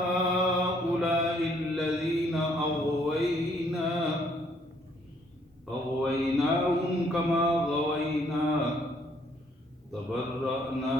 هؤلاء الذين أغويناهم كما غوينا تبرأنا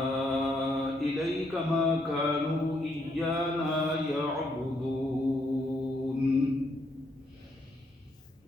إليك ما كانوا إيانا يعبدون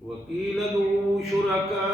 وقيل ادعوا شركاءكم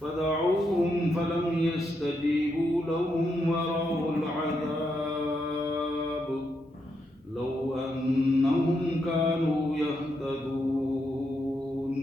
فدعوهم فلم يستجيبوا لهم ورأوا العذاب لو أنهم كانوا يهتدون.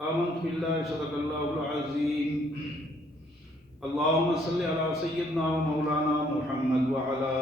آمنت بالله صدق الله العظيم. اللهم صل على سيدنا ومولانا محمد وعلى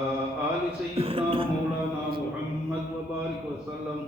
آل سيدنا ومولانا محمد وبارك وسلم.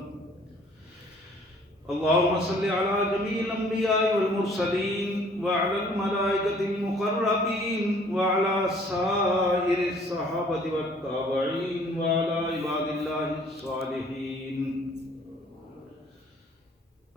اللهم صل على جميع الأنبياء والمرسلين وعلى الملائكة المقربين وعلى سائر الصحابة والتابعين وعلى عباد الله الصالحين.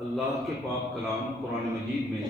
اللہ کے پاک کلام قرآن مجید میں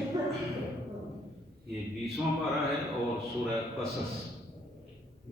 یہ 20واں پارہ ہے اور سورہ قصص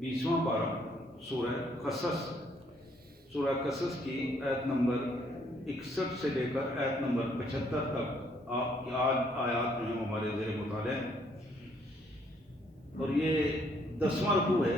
20واں پارہ سورہ قصص کی آیت نمبر 61 سے لے کر آیت نمبر 75 تک آپ کی آج آیات جو ہیں ہمارے زیر مطالعہ ہیں، اور یہ 10واں رکوع ہے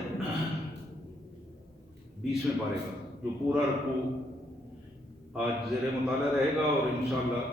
20ویں پارے کا، جو پورا رکوع آج زیر مطالعہ رہے گا، اور انشاءاللہ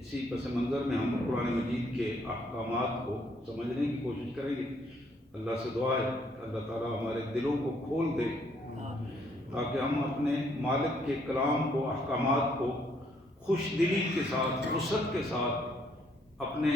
اسی پس منظر میں ہم قرآن مجید کے احکامات کو سمجھنے کی کوشش کریں گے. اللہ سے دعا ہے کہ اللہ تعالیٰ ہمارے دلوں کو کھول دے تاکہ ہم اپنے مالک کے کلام کو، احکامات کو خوش دلی کے ساتھ، وسعت کے ساتھ اپنے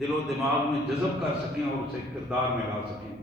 دل و دماغ میں جذب کر سکیں اور اسے کردار میں لا سکیں.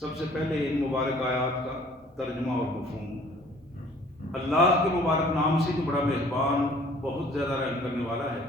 سب سے پہلے ان مبارک آیات کا ترجمہ اور مفہوم. اللہ کے مبارک نام سے جو بڑا مہربان، بہت زیادہ رحم کرنے والا ہے.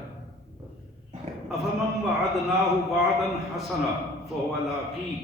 افمن وعدناہ وعدا حسنا فہو لاقیہ،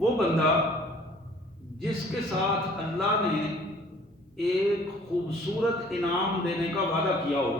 وہ بندہ جس کے ساتھ اللہ نے ایک خوبصورت انعام دینے کا وعدہ کیا ہو،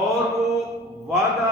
اور وہ وعدہ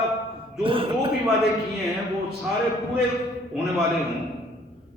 جو بھی وعدے کیے ہیں وہ سارے پورے ہونے والے ہوں،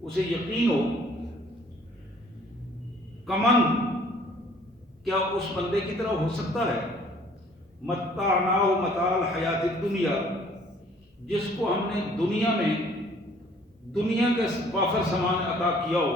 اسے یقین ہو. کمن، کیا اس بندے کی طرح ہو سکتا ہے؟ متعناہ متاع الحیات الدنیا، جس کو ہم نے دنیا میں دنیا کے وافر سامان عطا کیا ہو،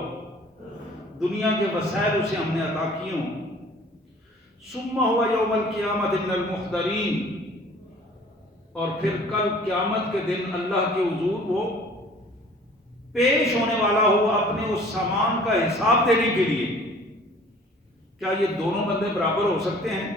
دنیا کے وسائل اسے ہم نے عطا کیے ہوں. ثم هو یوم القیامت من المحضرین، اور پھر کل قیامت کے دن اللہ کے حضور وہ پیش ہونے والا ہو اپنے اس سامان کا حساب دینے کے لیے. کیا یہ دونوں بندے برابر ہو سکتے ہیں؟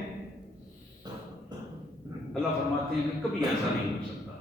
اللہ فرماتے ہیں کہ کبھی ایسا نہیں ہو سکتا.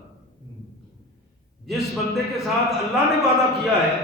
جس بندے کے ساتھ اللہ نے وعدہ کیا ہے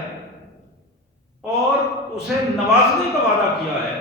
اور اسے نوازنے کا وعدہ کیا ہے،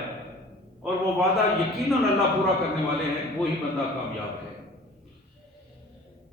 اور وہ وعدہ یقیناً اللہ پورا کرنے والے ہیں، وہی بندہ کامیاب ہے.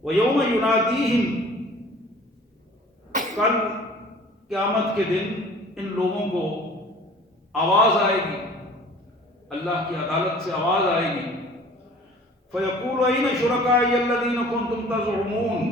وَيَوْمَ يُنَادِيهِمْ، کل قیامت کے دن ان لوگوں کو آواز آئے گی، اللہ کی عدالت سے آواز آئے گی. فَيَقُولُ أَيْنَ شُرَكَائِيَ الَّذِينَ كُنْتُمْ تَزْعُمُونَ،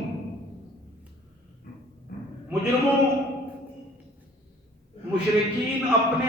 مجرموں، مشرکین اپنے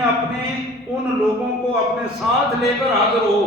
ان لوگوں کو اپنے ساتھ لے کر حاضر ہو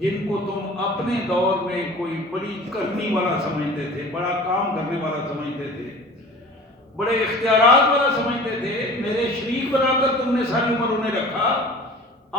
جن کو تم اپنے دور میں کوئی بڑی کرنی والا سمجھتے تھے، بڑا کام کرنے والا سمجھتے تھے، بڑے اختیارات والا سمجھتے تھے، میرے شریک بنا کر تم نے ساری عمر انہیں رکھا.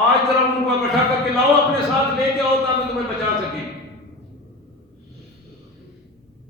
آج ذرا ان کو اکٹھا کر کے لاؤ، اپنے ساتھ لے کے آؤ تاکہ تمہیں بچا سکیں.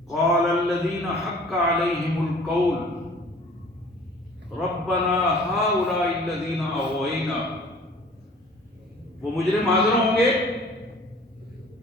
قال الذين حق عليهم القول ربنا هؤلاء الذين اغوينا، وہ مجرم حاضر ہوں گے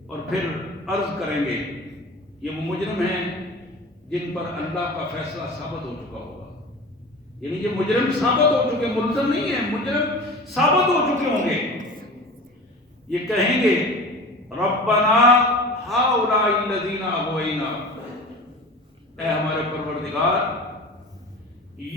اور پھر عرض کریں گے، یہ وہ مجرم ہیں جن پر اللہ کا فیصلہ ثابت ہو چکا ہوگا. یعنی یہ مجرم ثابت ہو چکے، ملزم نہیں ہے، مجرم ثابت ہو چکے ہوں گے. یہ کہیں گے ربنا هؤلاء الذين اغوينا، اے ہمارے پروردگار،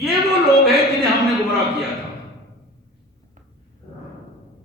یہ وہ لوگ ہیں جنہیں ہم نے گمراہ کیا تھا.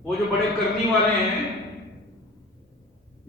وہ جو بڑے کرنی والے ہیں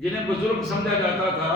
جنہیں بزرگ سمجھا جاتا تھا،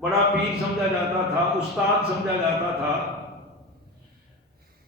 بڑا پیر سمجھا جاتا تھا، استاد سمجھا جاتا تھا،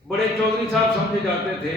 بڑے چودھری صاحب سمجھے جاتے تھے،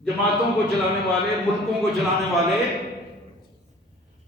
جماعتوں کو چلانے والے، ملکوں کو چلانے والے،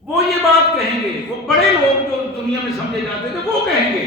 وہ یہ بات کہیں گے، وہ بڑے لوگ جو دنیا میں سمجھے جاتے تھے وہ کہیں گے،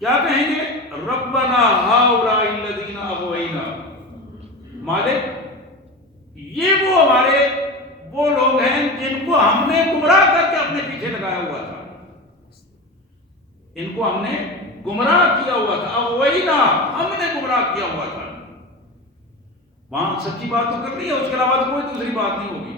کیا کہیں گے؟ ربنا ہؤلاء الذین اغوینا، مالک یہ وہ ہمارے وہ لوگ ہیں جن کو ہم نے گمراہ کر کے اپنے پیچھے لگایا ہوا تھا، ان کو ہم نے گمراہ کیا ہوا تھا، اغوینا ہم نے گمراہ کیا ہوا تھا۔ وہاں سچی بات تو کرنی ہے، اس کے علاوہ کوئی دوسری بات نہیں ہوگی،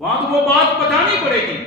وہاں تو وہ بات بتانی پڑے گی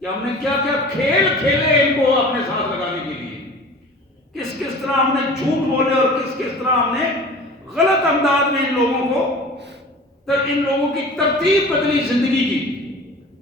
کہ ہم نے کیا کیا کھیل کھیلے ان کو اپنے ساتھ لگانے کے لیے، کس کس طرح ہم نے جھوٹ بولے اور کس کس طرح ہم نے غلط انداز میں ان لوگوں کی ترتیب بدلی زندگی کی،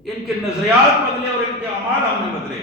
ان کے نظریات بدلے اور ان کے اعمال ہم نے بدلے۔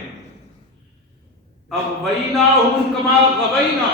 اغویناہم کما غوینا،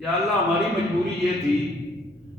یا اللہ ہماری مجبوری یہ تھی،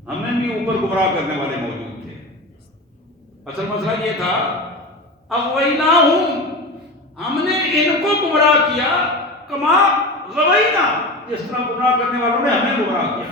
ہمیں بھی اوپر گمراہ کرنے والے موجود تھے، اصل مسئلہ یہ تھا اغویناہم، ہم نے ان کو گمراہ کیا، کما غوینا، جس طرح گمراہ کرنے والوں نے ہمیں گمراہ کیا۔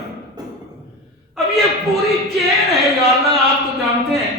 اب یہ پوری چین ہے یا اللہ، آپ تو جانتے ہیں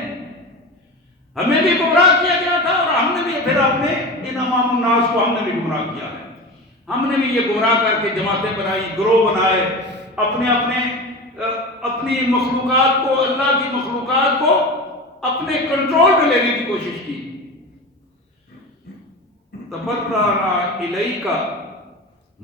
ہمیں بھی گمراہ کیا گیا تھا اور ہم نے بھی پھر اپنے ان عوام الناس کو ہم نے بھی گمراہ کیا ہے، ہم نے بھی یہ گمراہ کر کے جماعتیں بنائی، گروہ بنائے، اپنی مخلوقات کو، اللہ کی مخلوقات کو اپنے کنٹرول میں لینے کی کوشش کی۔ تبرأنا الیک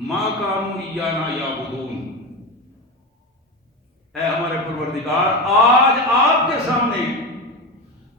ما کانوا ایانا یعبدون، اے ہمارے پروردگار، آج آپ کے سامنے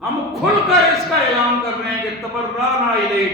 ہم کھل کر اس کا اعلان کر رہے ہیں کہ تبرأنا الیک،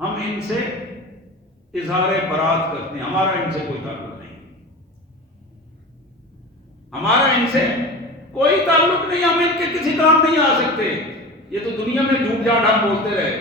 ہم ان سے اظہار برات کرتے ہیں، ہمارا ان سے کوئی تعلق نہیں، ہمارا ان سے کوئی تعلق نہیں، ہم ان کے کسی کام نہیں آ سکتے۔ یہ تو دنیا میں جھوٹ جھاٹ ہم بولتے رہے،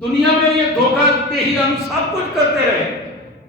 دنیا میں یہ دھوکہ دہی ہم سب کچھ کرتے رہے،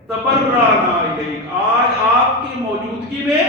تبرأنا الیک، آج آپ کی موجودگی میں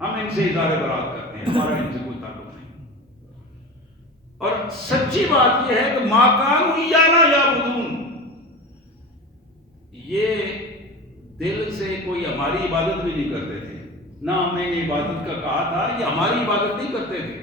ہم ان سے اظہار برات کرتے ہیں، ہمارا ان سے کوئی تعلق نہیں۔ اور سچی بات یہ ہے کہ ما کانوا ایانا یعبدون، یہ دل سے کوئی ہماری عبادت بھی نہیں کرتے تھے، نہ ہم نے یہ عبادت کا کہا تھا، یہ ہماری عبادت نہیں کرتے تھے۔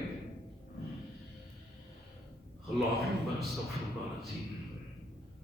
اللہ اکبر، استغفر اللہ العظیم۔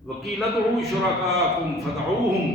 وقیل ادعوا شرکاءکم فدعوہم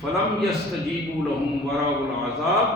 فلم یستجیبوا لہم ورأوا العذاب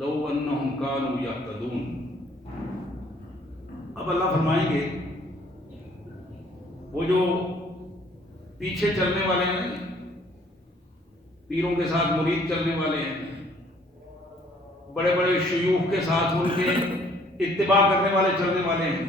لو انہم کانوا یہتدون۔ اب اللہ فرمائیں گے وہ جو پیچھے چلنے والے ہیں، پیروں کے ساتھ مرید چلنے والے ہیں، بڑے بڑے شیوخ کے ساتھ ان کے اتباع کرنے والے چلنے والے ہیں،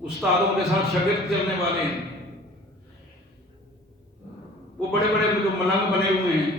استادوں کے ساتھ شاگرد چلنے والے ہیں، وہ بڑے بڑے جو ملنگ بنے ہوئے ہیں،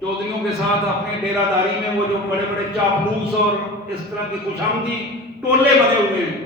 چودھریوں کے ساتھ اپنے ڈیرہ داری میں وہ جو بڑے بڑے چاپلوس اور اس طرح کے خوشامدی ٹولے بنے ہوئے ہیں،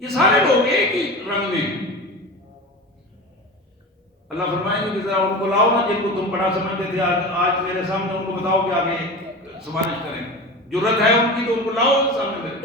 یہ سارے لوگ ایک ہی رنگ میں ہیں۔ اللہ فرمائیں گے کہ ذرا ان کو لاؤ نا جن کو تم بڑا سمجھتے تھے، آج میرے سامنے ان کو بتاؤ کہ آگے سفارش کریں، جرت ہے ان کی تو ان کو لاؤ سامنے میرے۔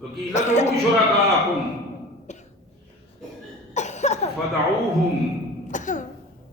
وقیل ادعوا شرکاءکم فدعوہم،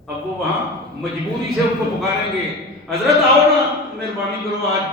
اب وہ وہاں مجبوری سے ان کو پکاریں گے، حضرت آؤ نا، مہربانی کرو آج۔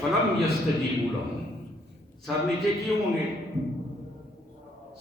فلم یستجیبوا لہم، سر نیچے کیے ہوں گے،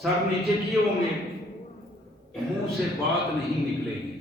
سر نیچے کیے ہوں گے، منہ سے بات نہیں نکلے گی۔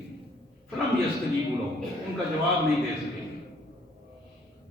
فلم یستجیبوا لہم، ان کا جواب نہیں دے سکیں گے،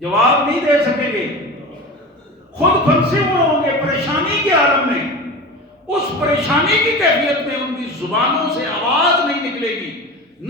جواب نہیں دے سکیں گے، خود پھنسے ہوئے ہوں گے پریشانی کے عالم میں، اس پریشانی کی کیفیت میں ان کی زبانوں سے آواز نہیں نکلے گی،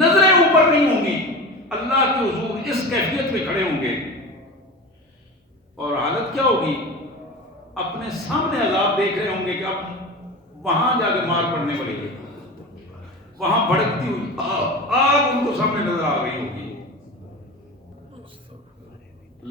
نظریں اوپر نہیں ہوں گی، اللہ کے حضور اس کیفیت میں کھڑے ہوں گے، اور حالت کیا ہوگی؟ اپنے سامنے عذاب دیکھ رہے ہوں گے کہ اب وہاں جا کے مار پڑنے والی ہے، وہاں بھڑکتی ہوئی آگ ان کو سامنے نظر آ رہی ہوگی۔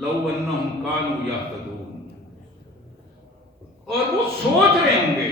لو انہم کانوا یہتدون، اور وہ سوچ رہے ہوں گے،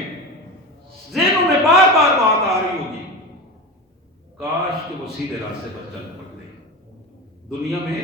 ذہنوں میں بار بار بات آ رہی ہوگی، کاش کہ وہ سیدھے راستے پر چل پڑتے۔ دنیا میں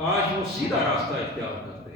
کاش وہ سیدھا راستہ اختیار کرتے،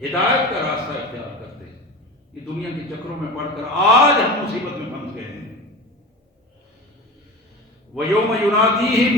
ہدایت کا راستہ اختیار کرتے. یہ دنیا کے چکروں میں پڑھ کر آج ہم مصیبت میں پھنس گئے ہیں. وَيَوْمَ يُنَادِيهِمْ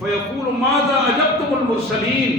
فَيَقُولُ مَاذَا أَجَبْتُمُ الْمُرْسَلِينَ.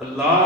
اللہ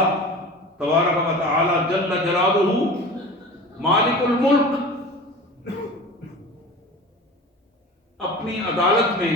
تبارک و تعالی جل جلالہ مالک الملک اپنی عدالت میں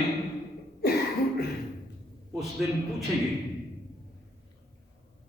اس دن پوچھیں گے،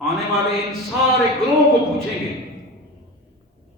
آنے والے ان سارے گروہوں کو پوچھیں گے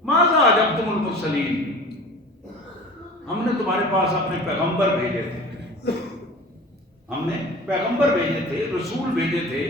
ماذا اجبتم المرسلین، ہم نے تمہارے پاس اپنے پیغمبر بھیجے تھے، ہم نے پیغمبر بھیجے تھے، رسول بھیجے تھے،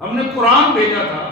ہم نے قرآن بھیجا تھا،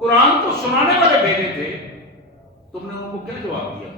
قرآن کو سنانے والے بھیجے تھے، تم نے ان کو کیا جواب دیا؟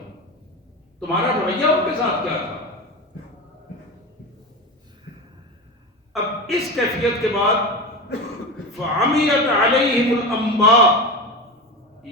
تمہارا رویہ ان کے ساتھ کیا تھا؟ اب اس کیفیت کے بعد فَعَمِيَتْ عَلَيْهِمُ الْأَنْبَاءُ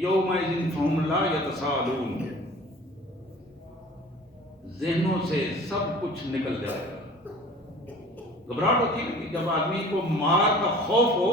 يَوْمَئِذٍ فَهُمْ لَا يَتَسَاءَلُونَ. ذہنوں سے سب کچھ نکل جائے گا. گھبراہٹ ہوتی ہے کہ جب آدمی کو مار کا خوف ہو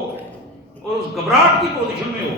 اور اس گھبراہٹ کی پوزیشن میں ہو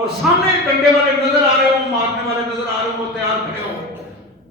اور سامنے ڈنڈے والے نظر آ رہے ہو، مارنے والے نظر آ رہے ہو، تیار کھڑے ہو،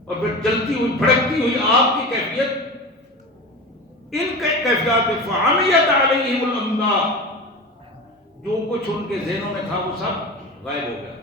اور پھر جلتی ہوئی بھڑکتی ہوئی آپ کی کیفیت، ان کیفیات میں فعامیت علیہم الانباء، جو کچھ ان کے ذہنوں میں تھا وہ سب غائب ہو گیا.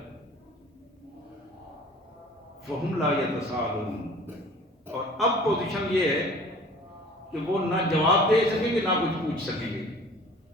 فہم لا یتساءلون. اور اب پوزیشن یہ ہے کہ وہ نہ جواب دے سکیں گے نہ کچھ پوچھ سکیں گے.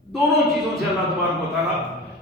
دونوں چیزوں سے اللہ تبارک و تعالیٰ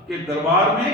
کے دربار میں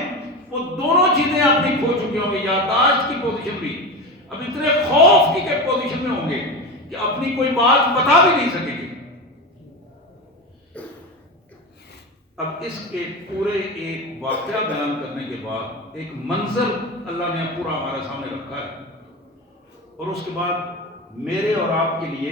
وہ دونوں چیزیں اپنی کھو چکے ہوں گے. یادداشت کی پوزیشن بھی، اب اتنے خوف کی پوزیشن میں ہوں گے کہ اپنی کوئی بات بتا بھی نہیں سکیں گے. اب اس کے پورے ایک واقعہ بیان کرنے کے بعد ایک منظر اللہ نے پورا ہمارے سامنے رکھا ہے، اور اس کے بعد میرے اور آپ کے لیے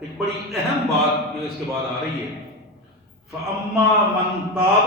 ایک بڑی اہم بات جو اس کے بعد آ رہی ہے. فَأَمَّا مَنْ تَابَ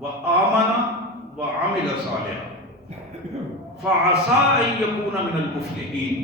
وَآمَنَ وَعَمِلَ صَالِحًا فَعَسَىٰ أَن يَكُونَ مِنَ الْمُفْلِحِينَ.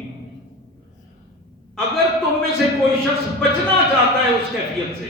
اگر تم میں سے کوئی شخص بچنا چاہتا ہے اس کیفیت سے،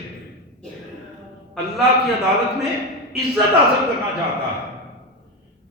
اللہ کی عدالت میں عزت حاصل کرنا چاہتا ہے،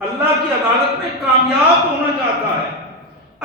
اللہ کی عدالت میں کامیاب ہونا چاہتا ہے،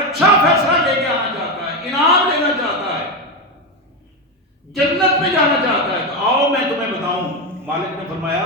اچھا فیصلہ لے کے آنا چاہتا ہے، انعام لینا چاہتا ہے، جنت میں جانا چاہتا ہے، تو آؤ میں تمہیں بتاؤں. مالک نے فرمایا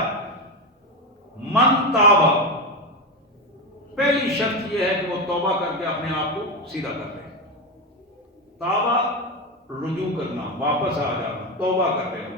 من تابا، پہلی شرط یہ ہے کہ وہ توبہ کر کے اپنے آپ کو سیدھا کر لے. تابا رجوع کرنا، واپس آ جانا، توبہ کر لینا.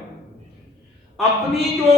اپنی جو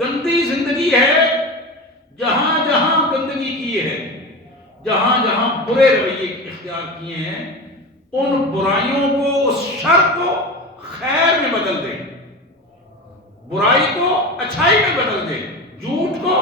گندی زندگی ہے، جہاں جہاں گندگی کی ہے، جہاں جہاں برے رویے اختیار کیے ہیں، ان برائیوں کو، اس شر کو خیر میں بدل دے، برائی کو اچھائی میں بدل دے، جھوٹ کو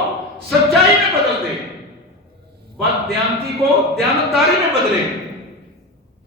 سچائی میں بدل دے، بد دیانتی کو دیانتداری میں بدلے،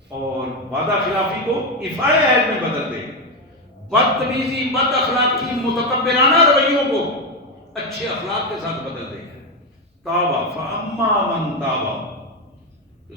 اور وعدہ خلافی کو ایفائے عہد میں بدل دے، بدتمیزی، بد اخلاقی، متکبرانہ رویوں کو اچھے اخلاق کے ساتھ بدل دے. تابا فاما من تابا،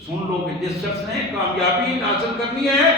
سن لو کہ جس شخص نے کامیابی حاصل کرنی ہے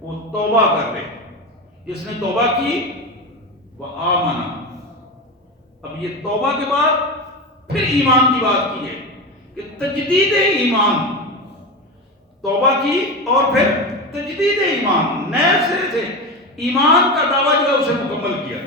وہ توبہ کر لے. جس نے توبہ کی وہ آمنا. اب یہ توبہ کے بعد پھر ایمان کی بات کی ہے کہ تجدید ایمان، توبہ کی اور پھر تجدید ایمان، نئے سرے سے ایمان کا دعویٰ جو ہے اسے مکمل کیا.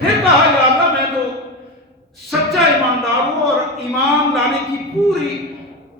پھر کہا یا اللہ میں تو سچا ایماندار ہوں اور ایمان لانے کی پوری،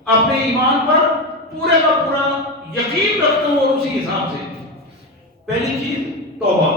اپنے ایمان پر پورے کا پورا یقین رکھتا ہوں، اور اسی حساب سے پہلی چیز توبہ،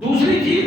دوسری چیز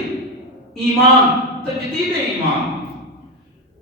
ایمان، تجدید ایمان،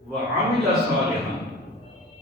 وعمل صالحا،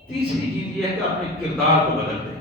تیسری چیز یہ ہے کہ اپنے کردار کو بدل دے،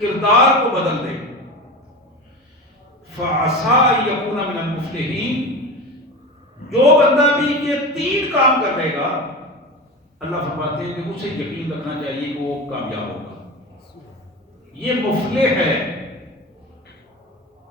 کردار کو بدل دے. فَعَسَىٰ أَن يَكُونَ مِنَ الْمُفْلِحِينَ. جو بندہ بھی یہ تین کام کر لے گا، اللہ فرماتے ہیں کہ اسے یقین رکھنا چاہیے کہ وہ کامیاب ہوگا. یہ مفلح ہے،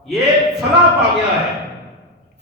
یہ فلاح پا گیا ہے،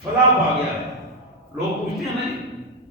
فلاح پا گیا ہے. لوگ پوچھتے ہیں نہیں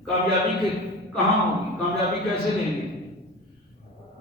کامیابی کے کہاں ہوگی، کامیابی کیسے لیں گے؟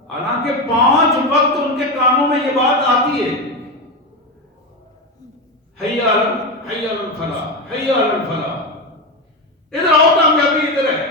حالانکہ 5 وقت ان کے کانوں میں یہ بات آتی ہے، حی علی الفلاح، حی علی الفلاح، ادھر آؤ کامیابی ادھر ہے.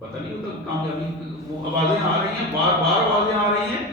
پتہ نہیں ادھر کامیابی، وہ آوازیں آ رہی ہیں، بار بار آوازیں آ رہی ہیں.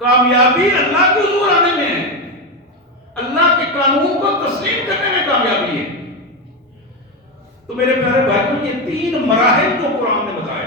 کامیابی اللہ کے حضور آنے میں ہے، اللہ کے قانون کو تسلیم کرنے میں کامیابی ہے. تو میرے پیارے بھائیوں، یہ تین مراحل جو قرآن نے بتائے،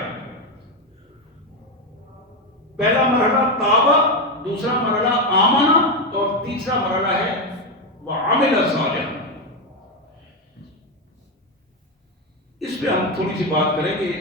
پہلا مرحلہ تابہ، دوسرا مرحلہ آمنہ، اور تیسرا مرحلہ ہے وعمل صالحا. اس پہ ہم تھوڑی سی بات کریں گے.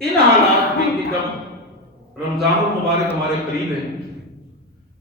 ان حالات میں کہ جب رمضان المبارک ہمارے قریب ہے،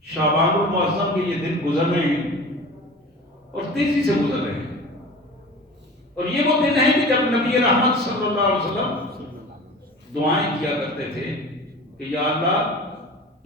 شعبان المعظم کے یہ دن گزر رہے ہیں اور تیزی سے گزر رہے ہیں، اور یہ وہ دن ہیں کہ جب نبی رحمت صلی اللہ علیہ وسلم دعائیں کیا کرتے تھے کہ یا اللہ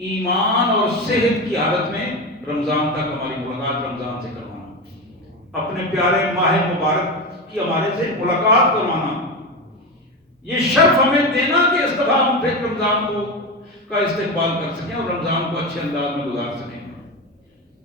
ایمان اور صحت کی حالت میں رمضان تک ہماری ملاقات رمضان سے کروانا، اپنے پیارے ماہ مبارک کی ہمارے سے ملاقات کروانا، یہ شرف ہمیں دینا کہ اس دفعہ ہم پھر رمضان کو کا استقبال کر سکیں اور رمضان کو اچھے انداز میں گزار سکیں.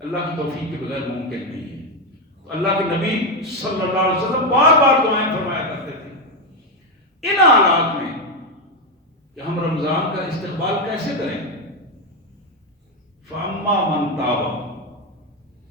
اللہ کی توفیق کے بغیر ممکن نہیں ہے. اللہ کے نبی صلی اللہ علیہ وسلم بار بار دعائیں فرمایا کرتے تھے. ان حالات میں کہ ہم رمضان کا استقبال کیسے کریں؟ فَأَمَّا مَنْ تَابَ،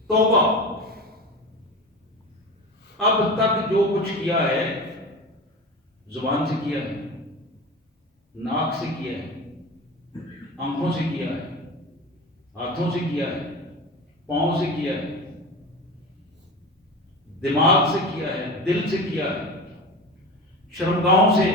توبہ. اب تک جو کچھ کیا ہے، زبان سے کیا ہے، ناک سے کیا ہے، آنکھوں سے کیا ہے، ہاتھوں سے کیا ہے، پاؤں سے کیا ہے، دماغ سے کیا ہے، دل سے کیا ہے، شرمگاہوں سے،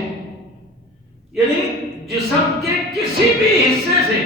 یعنی جسم کے کسی بھی حصے سے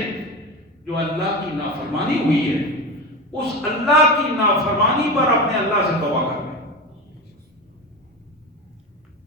جو اللہ کی نافرمانی ہوئی ہے، اس اللہ کی نافرمانی پر اپنے اللہ سے توبہ کر لیں.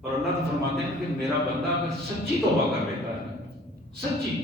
اور اللہ تو فرماتے ہیں کہ میرا بندہ اگر سچی توبہ کر لیتا ہے، سچی،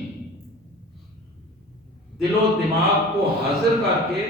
دل و دماغ کو حاضر کر کے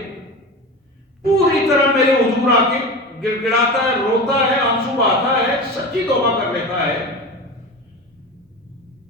پوری طرح میرے حضور آ کے گڑ گڑاتا ہے، روتا ہے، آنسو بہاتا ہے، سچی توبہ کر لیتا ہے،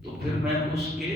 تو پھر میں اس کے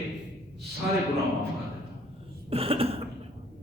سارے گناہ معاف کر دیتا ہوں.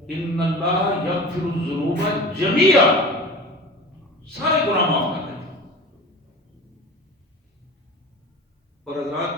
ان اللہ یغفر الذنوب جميعا، سارے گناہ معاف کر دیتا ہوں. اور حضرات،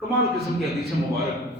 کمال قسم کی حدیث مبارک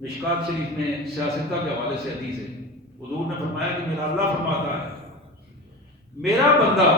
مشکات شریف میں سیاستہ کے حوالے سے حدیث ہے. حضور نے فرمایا کہ میرا اللہ فرماتا ہے میرا بندہ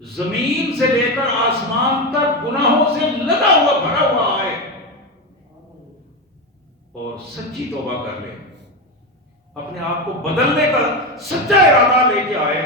زمین سے لے کر آسمان تک گناہوں سے لدا ہوا بھرا ہوا آئے اور سچی توبہ کر لے، اپنے آپ کو بدلنے کا سچا ارادہ لے کے آئے.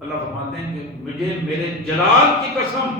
اللہ فرماتے ہیں کہ مجھے میرے جلال کی قسم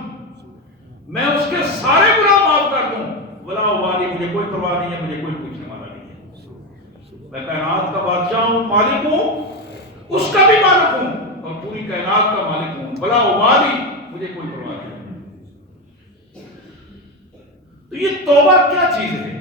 میں اس کے سارے گناہ معاف کر دوں، ولا ابالی، مجھے کوئی پرواہ نہیں ہے، مجھے کوئی پوچھنے والا نہیں ہے. میں کائنات کا بادشاہ ہوں، مالک ہوں، اس کا بھی مالک ہوں اور پوری کائنات کا مالک ہوں، ولا ابالی، مجھے کوئی پرواہ نہیں ہے. تو یہ توبہ کیا چیز ہے؟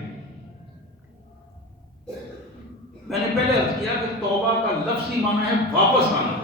میں نے پہلے عرض کیا کہ توبہ کا لفظی معنی ہے واپس آنا،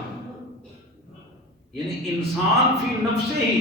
یعنی انسان فی نفسے ہی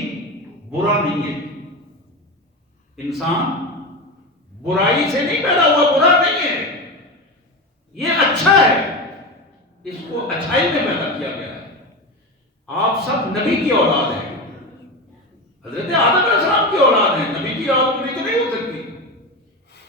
برا نہیں ہے. انسان برائی سے نہیں پیدا ہوا، برا نہیں ہے، یہ اچھا ہے، اس کو اچھائی میں پیدا کیا گیا ہے. آپ سب نبی کی اولاد ہیں، حضرت آدم علیہ السلام کی اولاد ہیں. نبی کی اولاد پوری تو نہیں ہو سکتی،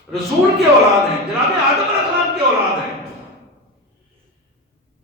رسول کی اولاد ہیں، جناب آدم علیہ السلام کی اولاد ہیں.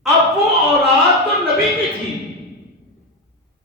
اب وہ اولاد تو نبی کی تھی،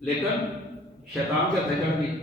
لیکن شیطان کے ہتھے چڑھ گئی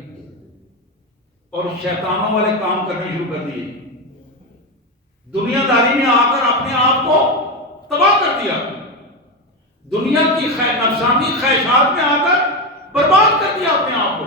اور شیطانوں والے کام کرنے شروع کر دیے. دنیا داری میں آ کر اپنے آپ کو تباہ کر دیا، دنیا کی نفسانی خواہشات میں آ کر برباد کر دیا اپنے آپ کو.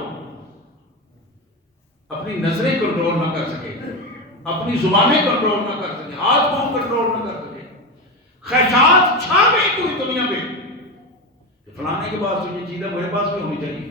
اپنی نظریں کنٹرول نہ کر سکے، اپنی زبانیں کنٹرول نہ کر سکے، ہاتھ پاؤں کنٹرول نہ کر سکے. خواہشات چھا گئی پوری دنیا میں کہ فلانے کے پاس تو یہ چیز ہے، میرے پاس بھی ہونی چاہیے،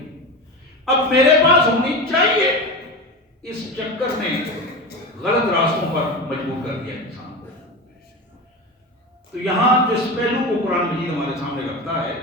اب میرے پاس ہونی چاہیے. اس چکر نے غلط راستوں پر مجبور کر دیا انسان کو. تو یہاں جس پہلو کو قرآن مجید ہمارے سامنے رکھتا ہے،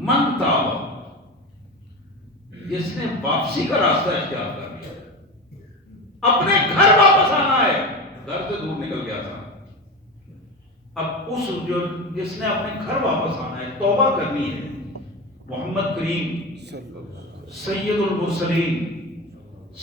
من تاب، جس نے واپسی کا راستہ اختیار کر لیا، اپنے گھر واپس آنا ہے، گھر سے دور نکل گیا تھا، اب اس جو جس نے اپنے گھر واپس آنا ہے، توبہ کرنی ہے، محمد کریم سید المرسلین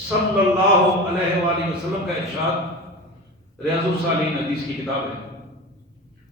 صلی اللہ علیہ وآلہ وسلم کا ارشاد ریاض الصالحین حدیث کی کتاب ہے،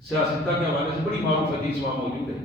سیاستہ کے حوالے سے بڑی معروف حدیث وہاں موجود ہے۔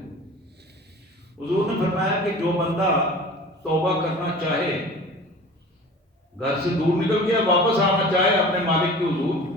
حضور نے فرمایا کہ جو بندہ توبہ کرنا چاہے، گھر سے دور نکل کے واپس آنا چاہے اپنے مالک کے حضور،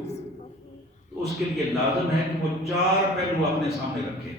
تو اس کے لیے لازم ہے کہ وہ 4 پہلو اپنے سامنے رکھے،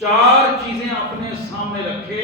4 چیزیں اپنے سامنے رکھے،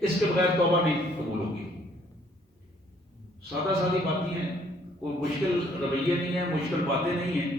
اس کے بغیر توبہ نہیں قبول ہوگی۔ سادہ سادی باتیں ہیں، کوئی مشکل رویے نہیں ہے، مشکل باتیں نہیں ہیں۔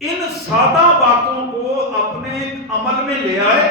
ان سادہ باتوں کو اپنے عمل میں لے آئے،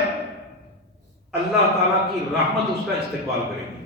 اللہ تعالیٰ کی رحمت اس کا استقبال کرے گی۔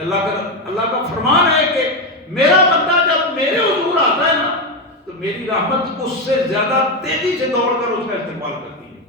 اللہ کا فرمان ہے کہ میرا بندہ جب میرے حضور آتا ہے نا تو میری رحمت اس سے زیادہ تیزی سے دوڑ کر اس کا استقبال کرتی ہے۔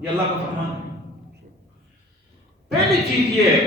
یہ اللہ کا فرمان ہے۔ پہلی چیز یہ ہے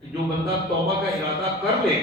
کہ جو بندہ توبہ کا ارادہ کر لے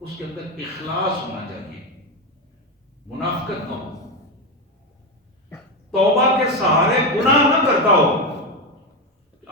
اس کے اندر اخلاص ہونا چاہیے، منافقت نہ ہو، توبہ کے سہارے گناہ نہ کرتا ہو،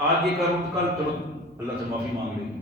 آج یہ کروں کل چلو اللہ سے معافی مانگ لیں،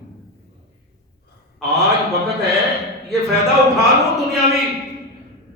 آج وقت ہے یہ فائدہ اٹھا لوں دنیاوی،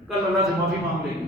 کل اللہ سے معافی مانگ لیں۔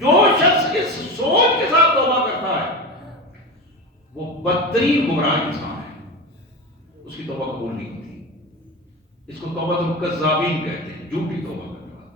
جو شخص اس سوچ کے ساتھ توبہ کرتا ہے وہ بدترین گمراہ انسان ہے، اس کی توبہ قبول نہیں ہوتی۔ اس کو توبہ الکذابین کہتے ہیں، جھوٹی توبہ کرنے والا۔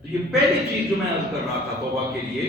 تو یہ پہلی چیز جو میں عرض کر رہا تھا توبہ کے لیے،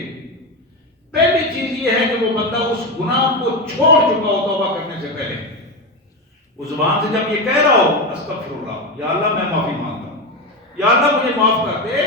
پہلی چیز یہ ہے کہ وہ بندہ اس گناہ کو چھوڑ چکا ہو توبہ کرنے سے پہلے، اس زبان سے جب یہ کہہ رہا ہو استغفر اللہ، یا اللہ میں معافی مانگتا ہوں، یا اللہ مجھے معاف کر دے،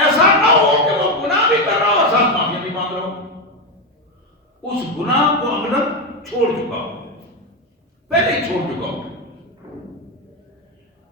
ایسا نہ ہو کہ وہ گناہ بھی کر رہا ہو اور ساتھ معافی بھی مانگ رہا ہو، اس گناہ کو عملاً چھوڑ چکا ہو، پہلے ہی چھوڑ چکا ہو۔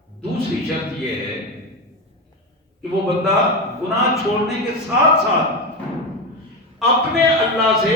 دوسری شرط یہ ہے کہ وہ بندہ گناہ چھوڑنے کے ساتھ ساتھ اپنے اللہ سے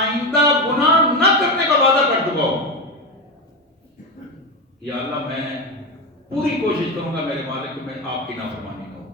آئندہ گناہ نہ کرنے کا وعدہ کر چکا ہو، یا اللہ میں پوری کوشش کروں گا میرے مالک میں آپ کی نافرمانی نہ ہو،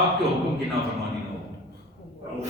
آپ کے حکم کی نافرمانی نہ ہو،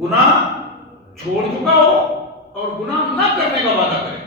گناہ چھوڑ چکا ہو اور گناہ نہ کرنے کا وعدہ کرے۔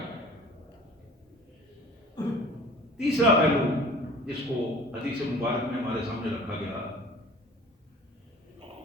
تیسرا پہلو جس کو حدیث مبارک میں ہمارے سامنے رکھا گیا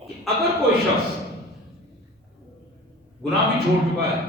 کہ اگر کوئی شخص گناہ بھی چھوڑ چکا ہے،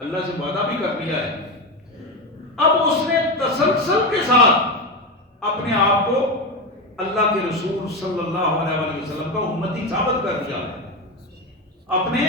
اللہ سے وعدہ بھی کر لیا ہے، اب اس نے تسلسل کے ساتھ اپنے آپ کو اللہ کے رسول صلی اللہ علیہ وسلم کا امتی ثابت کر دیا ہے، اپنے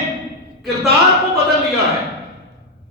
کردار کو بدل لیا ہے۔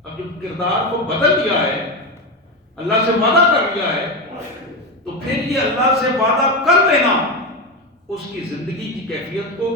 اب جب کردار کو بدل لیا ہے، اللہ سے وعدہ کر لیا ہے، تو پھر یہ اللہ سے وعدہ کر لینا اس کی زندگی کی کیفیت کو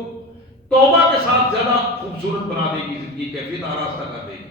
توبہ کے ساتھ زیادہ خوبصورت بنا دے گی، زندگی کیفیت آراستہ کر دے گی۔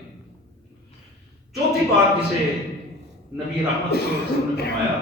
چوتھی بات جسے نبی رحمت صلی اللہ علیہ وسلم نے فرمایا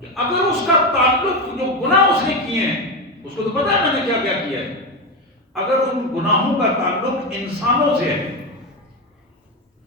کہ اگر اس کا تعلق جو گناہ اس نے کیے ہیں، اس کو تو پتہ ہے میں نے کیا کیا کیا ہے، اگر ان گناہوں کا تعلق انسانوں سے ہے،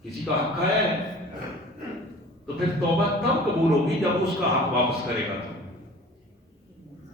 کسی کا حق کھایا ہے، تو پھر توبہ تب قبول ہوگی جب اس کا حق واپس کرے گا۔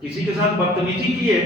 کسی کے ساتھ بدتمیزی کی ہے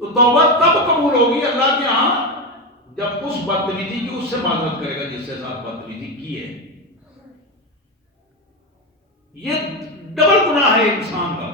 تو توبہ تب قبول ہوگی اللہ کے ہاں جب اس بدتمیزی کی اس سے معذرت کرے گا جس سے ساتھ بدتمیزی کی ہے۔ یہ ڈبل گناہ ہے انسان کا۔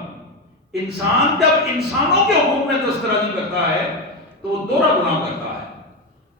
انسان جب انسانوں کے حقوق میں دسترازی کرتا ہے تو وہ دوہرا گناہ کرتا ہے،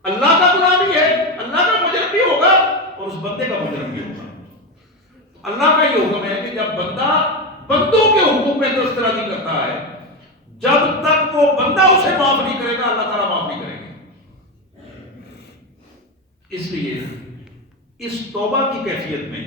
اللہ کا گناہ بھی ہے، اللہ کا مجرم بھی ہوگا اور اس بندے کا مجرم بھی ہوگا۔ اللہ کا یہ حکم ہے کہ جب بندہ بندوں کے حقوق میں دسترازی کرتا ہے، جب تک وہ بندہ اسے معاف نہیں کرے گا اللہ تعالیٰ معاف نہیں کرے گا۔ اس لیے اس توبہ کی کیفیت میں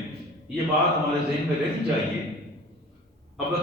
یہ بات ہمارے ذہن میں رہنی چاہیے۔ اب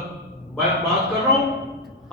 میں بات کر رہا ہوں،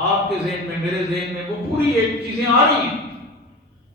آپ کے ذہن میں میرے ذہن میں وہ پوری ایک چیزیں آ رہی ہیں،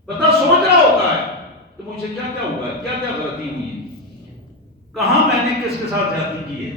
بندہ سوچ رہا ہوتا ہے کہ مجھ سے کیا کیا ہوا ہے، کیا کیا غلطی ہوئی ہے، کہاں میں نے کس کے ساتھ زیادتی کی ہے،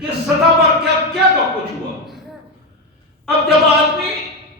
کس سطح پر کیا کیا کچھ ہوا۔ اب جب آدمی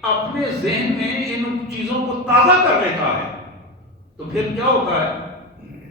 اپنے ذہن میں ان چیزوں کو تازہ کر لیتا ہے تو پھر کیا ہوتا ہے،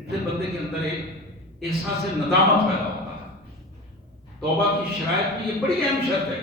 پھر بندے کے اندر ایک احساس ندامت پیدا ہوتا ہے توبہ کی شرائط کی یہ بڑی اہم شرط ہے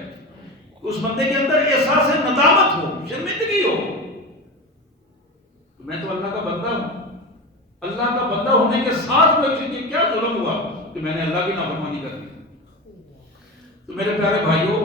کہ اس بندے کے اندر احساس ندامت ہو، شرمندگی ہو، میں تو اللہ کا بندہ ہوں، اللہ کا بندہ ہونے کے ساتھ میں کیا ظلم ہوا کہ میں نے اللہ کی نافرمانی کر دی۔ تو میرے پیارے بھائیوں،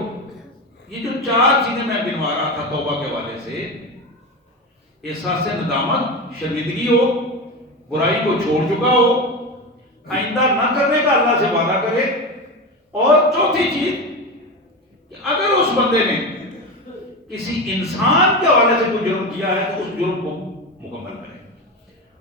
یہ جو 4 چیزیں میں گنوا رہا تھا توبہ کے حوالے سے، احساس ندامت، شرمندگی ہو، برائی کو چھوڑ چکا ہو، آئندہ نہ کرنے کا اللہ سے وعدہ کرے، اور چوتھی چیز کہ اگر اس بندے نے کسی انسان کے حوالے سے کوئی جرم کیا ہے تو اس جرم کو مکمل کرے،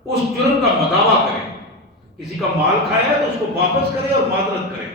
اس جرم کا مداوع کرے۔ کسی کا مال کھایا ہے تو اس کو واپس کرے اور معذرت کرے،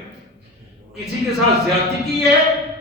کسی کے ساتھ زیادتی کی ہے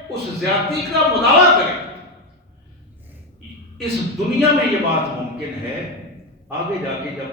اس زیادتی کا مداوع کرے۔ اس دنیا میں یہ بات ممکن ہے، آگے جا کے جب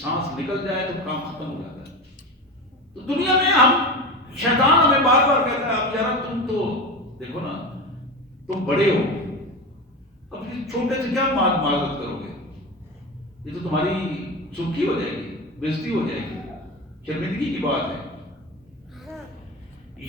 سانس نکل جائے تو کام ختم ہو جاتا ہے۔ تو دنیا میں شیطان ہمیں بار بار کہتا ہے اب یار تم تو دیکھو نا، تم بڑے ہو، اب یہ چھوٹے سے کیا معذرت کرو گے، یہ تو تمہاری سرخی ہو جائے گی، بےزتی ہو جائے گی، شرمندگی کی بات ہے۔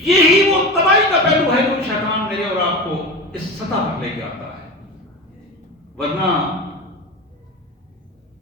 یہی وہ تباہی کا پہلو ہے جو شیطان میرے اور آپ کو اس سطح پر لے کے آتا ہے۔ ورنہ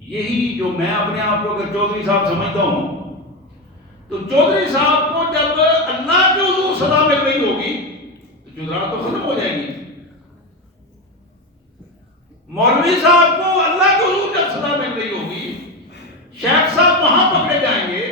یہی جو میں اپنے آپ کو اگر چودھری صاحب سمجھتا ہوں تو چودھری صاحب کو جب اللہ کے حضور سزا مل رہی ہوگی تو چودھراہٹ تو ختم ہو جائے گی۔ مولوی صاحب کو اللہ کے حضور جب سزا مل رہی ہوگی، شیخ صاحب وہاں پکڑے جائیں گے،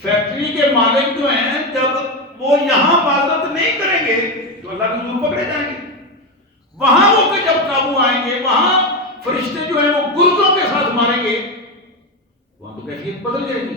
فیکٹری کے مالک جو ہیں جب وہ یہاں معذرت نہیں کریں گے تو اللہ کے حضور پکڑے جائیں گے، وہاں وہ جب قابو آئیں گے، وہاں فرشتے جو ہیں وہ گردوں کے ساتھ ماریں گے، وہاں تو کیفیت بدل جائے گی۔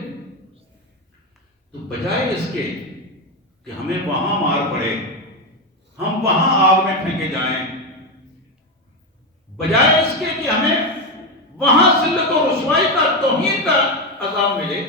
تو بجائے اس کے کہ ہمیں وہاں مار پڑے، ہم وہاں آگ میں پھینکے جائیں، بجائے اس کے کہ ہمیں وہاں ذلت و رسوائی کا، توہین کا عذاب ملے،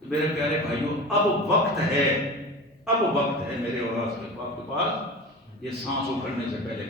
تو میرے پیارے بھائیوں اب وقت ہے میرے اور آپ کے پاس یہ سانس اکھڑنے سے پہلے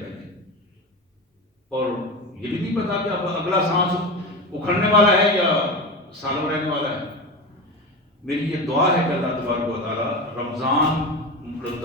اور یہ بھی نہیں پتا کہ اب اگلا سانس اکھڑنے والا ہے یا سالم رہنے والا ہے۔ میری یہ دعا ہے کہ اللہ تبارک و تعالیٰ رمضان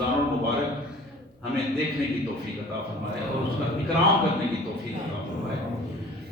المبارک ہمیں دیکھنے کی توفیق عطا فرمائے اور اس کا اکرام کرنے کی توفیق عطا فرمائے۔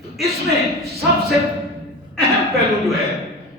تو اس میں سب سے اہم پہلو جو ہے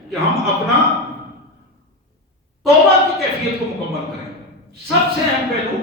کہ ہم اپنا توبہ کی کیفیت کو مکمل کریں، سب سے اہم پہلو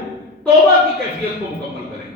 توبہ کی کیفیت کو مکمل کریں۔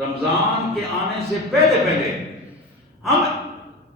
رمضان کے آنے سے پہلے ہم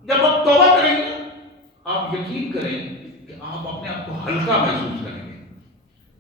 جب آپ توبہ کریں گے، آپ یقین کریں کہ آپ اپنے آپ کو ہلکا محسوس کریں گے۔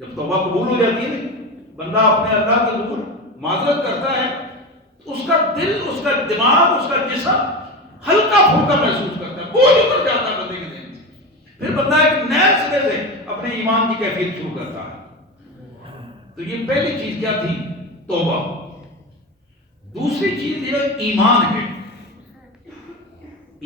جب توبہ قبول ہو جاتی ہے، بندہ اپنے اللہ کے حضور معذرت کرتا ہے، اس کا دل، اس کا دماغ، اس کا جسم ہلکا پھلکا محسوس کرتا ہے، بوجھ اتر جاتا ہے بندے کے دل سے، پھر بندہ ایک نئے سرے سے اپنے ایمان کی کیفیت شروع کرتا ہے۔ تو یہ پہلی چیز کیا تھی؟ توبہ۔ دوسری چیز یہ ایمان ہے۔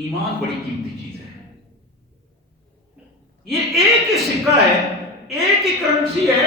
ایمان بڑی قیمتی چیز ہے، یہ ایک ہی سکہ ہے، ایک ہی کرنسی ہے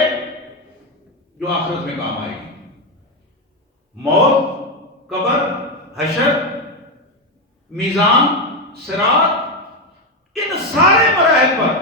جو آخرت میں کام آئے گی۔ موت، قبر، حشر، میزان، صراط، ان سارے مراحل پر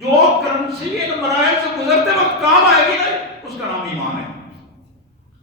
جو کرنسی ان مراحل سے گزرتے وقت کام آئے گی نا، اس کا نام ایمان ہے،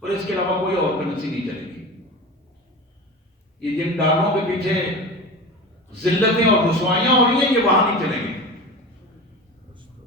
اور اس کے علاوہ کوئی اور کرنسی نہیں چلے گی۔ یہ جن ڈالوں کے پیچھے ذلتیں اور رسوائیاں ہو رہی ہیں، یہ وہاں نہیں چلیں گے۔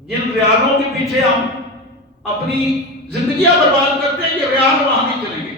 جن ریالوں کے پیچھے ہم اپنی زندگیاں برباد کرتے ہیں، یہ ریال وہاں نہیں چلیں گے،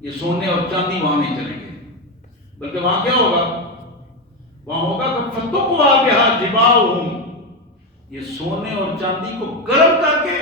یہ سونے اور چاندی وہاں نہیں چلیں گے، بلکہ وہاں کیا ہوگا؟ وہاں ہوگا کہ فتقوا بہا جباہہم، یہ سونے اور چاندی کو گرم کر کے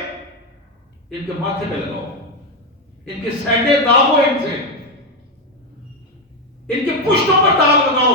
ان کے ماتھے پہ لگاؤ، ان کے سینڈے داغو، ان سے ان کے پشتوں پر داغ لگاؤ۔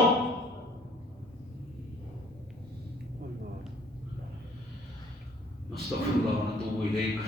استغفر اللہ و نتوب الیہ۔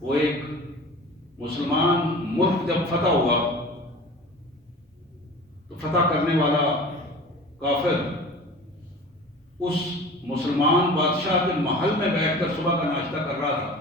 وہ ایک مسلمان ملک جب فتح ہوا تو فتح کرنے والا کافر اس مسلمان بادشاہ کے محل میں بیٹھ کر صبح کا ناشتہ کر رہا تھا،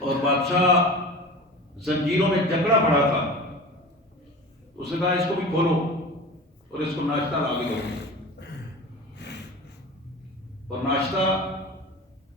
اور بادشاہ زنجیروں میں جکڑا پڑا تھا۔ اس نے کہا اس کو بھی کھولو، اور اس کو ناشتہ لا کے دو. اور ناشتہ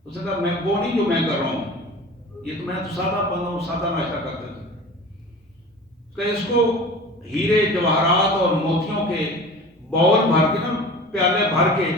اس نے کہا میں وہ نہیں جو میں کر رہا ہوں، یہ تو میں تو سادہ بندہ ہوں، سادہ ناشتہ کرتا تھا. کہ اس کو ہیرے جواہرات اور موتیوں کے باول بھر کے نا، پیالے بھر کے،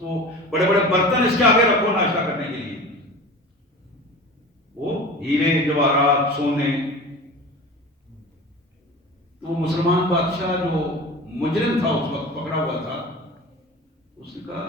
وہ بڑے بڑے برتن اس کے آگے رکھو ناشتہ کرنے کے لیے. وہ ہیرے جواہرات سونے. تو وہ مسلمان بادشاہ جو مجرم تھا اس وقت پکڑا ہوا تھا، اس نے کہا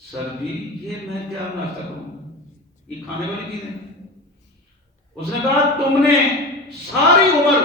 سر جی یہ میں کیا ناشتہ کروں، یہ کھانے والی چیز ہے. اس نے کہا تم نے ساری عمر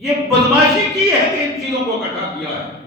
یہ بدماشی کی ہے کہ ان چیزوں کو اکٹھا کیا ہے،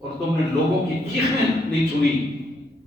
اور تم نے لوگوں کی چیخیں نہیں سنی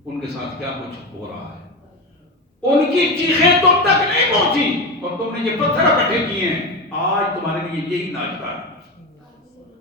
ان کے ساتھ کیا کچھ ہو رہا ہے. ان کی چیخیں تم تک نہیں پہنچی اور تم نے یہ پتھر اکٹھے کیے ہیں. آج تمہارے لیے یہی ناشتہ ہے،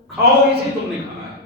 کھاؤ، اسے تم نے کھانا ہے.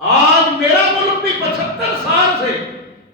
آج میرا ملک بھی 75 سال سے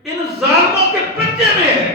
ان ظالموں کے پنجے میں ہے،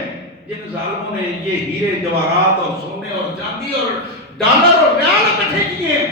جن ظالموں نے یہ ہیرے جواہرات اور سونے اور چاندی اور ڈالر اور ریال اکٹھے کیے ہیں.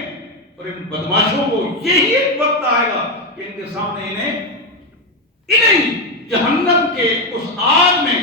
اور ان بدماشوں کو یہی ایک وقت آئے گا کہ ان کے سامنے انہیں جہنم کے اس آگ میں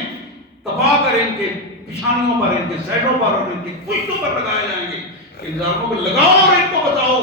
تباہ کر ان کے پیشانیوں پر، ان کے سیٹوں پر اور ان کے پشتوں پر لگائے جائیں گے. ان ظالموں کو لگاؤ اور ان کو بتاؤ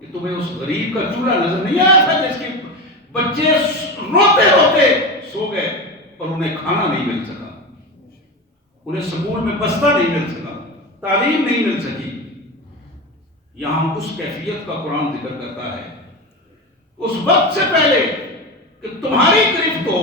کہ تمہیں اس غریب کا چولہا نظر نہیں آیا تھا جس کے بچے روتے روتے سو گئے اور انہیں کھانا نہیں مل سکا، انہیں سکول میں بستہ نہیں مل سکا، تعلیم نہیں مل سکی. یہاں اس کیفیت کا قرآن ذکر کرتا ہے اس وقت سے پہلے کہ تمہاری گرفت ہو.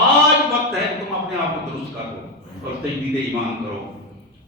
آج وقت ہے کہ تم اپنے آپ کو درست کرو اور تجدید ایمان کرو،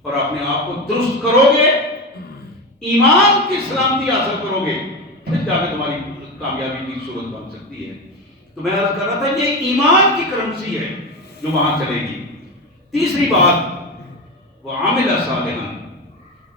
اور اپنے آپ کو درست کرو گے، ایمان کی سلامتی حاصل کرو گے، پھر جا کے تمہاری کامیابی کی صورت بن سکتی ہے. تو میں عرض کر رہا تھا یہ ایمان کی کرنسی ہے جو وہاں چلے گی. تیسری بات وہ عامل صالحا،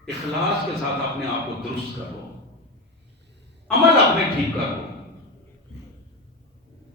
اخلاص کے ساتھ اپنے آپ کو درست کرو، عمل اپنے ٹھیک کرو.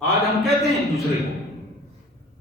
آج ہم کہتے ہیں دوسرے کو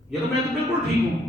یہ تو میں تو بالکل ٹھیک ہوں،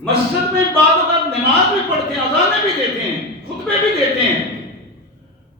مسجد میں بعض اوقات نماز بھی پڑھتے ہیں، اذانیں بھی دیتے ہیں، خطبے بھی دیتے ہیں،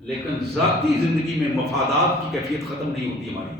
لیکن ذاتی زندگی میں مفادات کی کیفیت ختم نہیں ہوتی ہماری.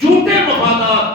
جھوٹے مفادات،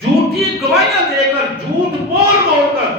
جھوٹی گواہیاں دے کر، جھوٹ بول بول کر،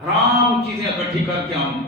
حرام چیزیں اکٹھی کر کے ہم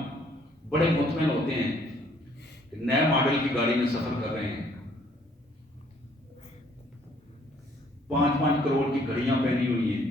بڑے مطمئن ہوتے ہیں کہ نئے ماڈل کی گاڑی میں سفر کر رہے ہیں، 5-5 کروڑ کی گھڑیاں پہنی ہوئی ہیں،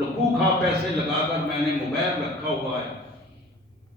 لکھوں کھا پیسے لگا کر میں نے موبائل رکھا ہوا ہے،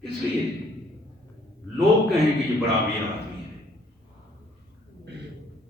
اس لیے لوگ کہیں کہ یہ بڑا امیر آدمی ہے.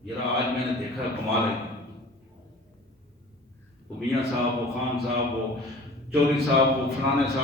ذرا آج میں نے دیکھا کمال ہے، وہ میاں صاحب، وہ خان صاحب، وہ چودھری صاحب، وہ فلانے صاحب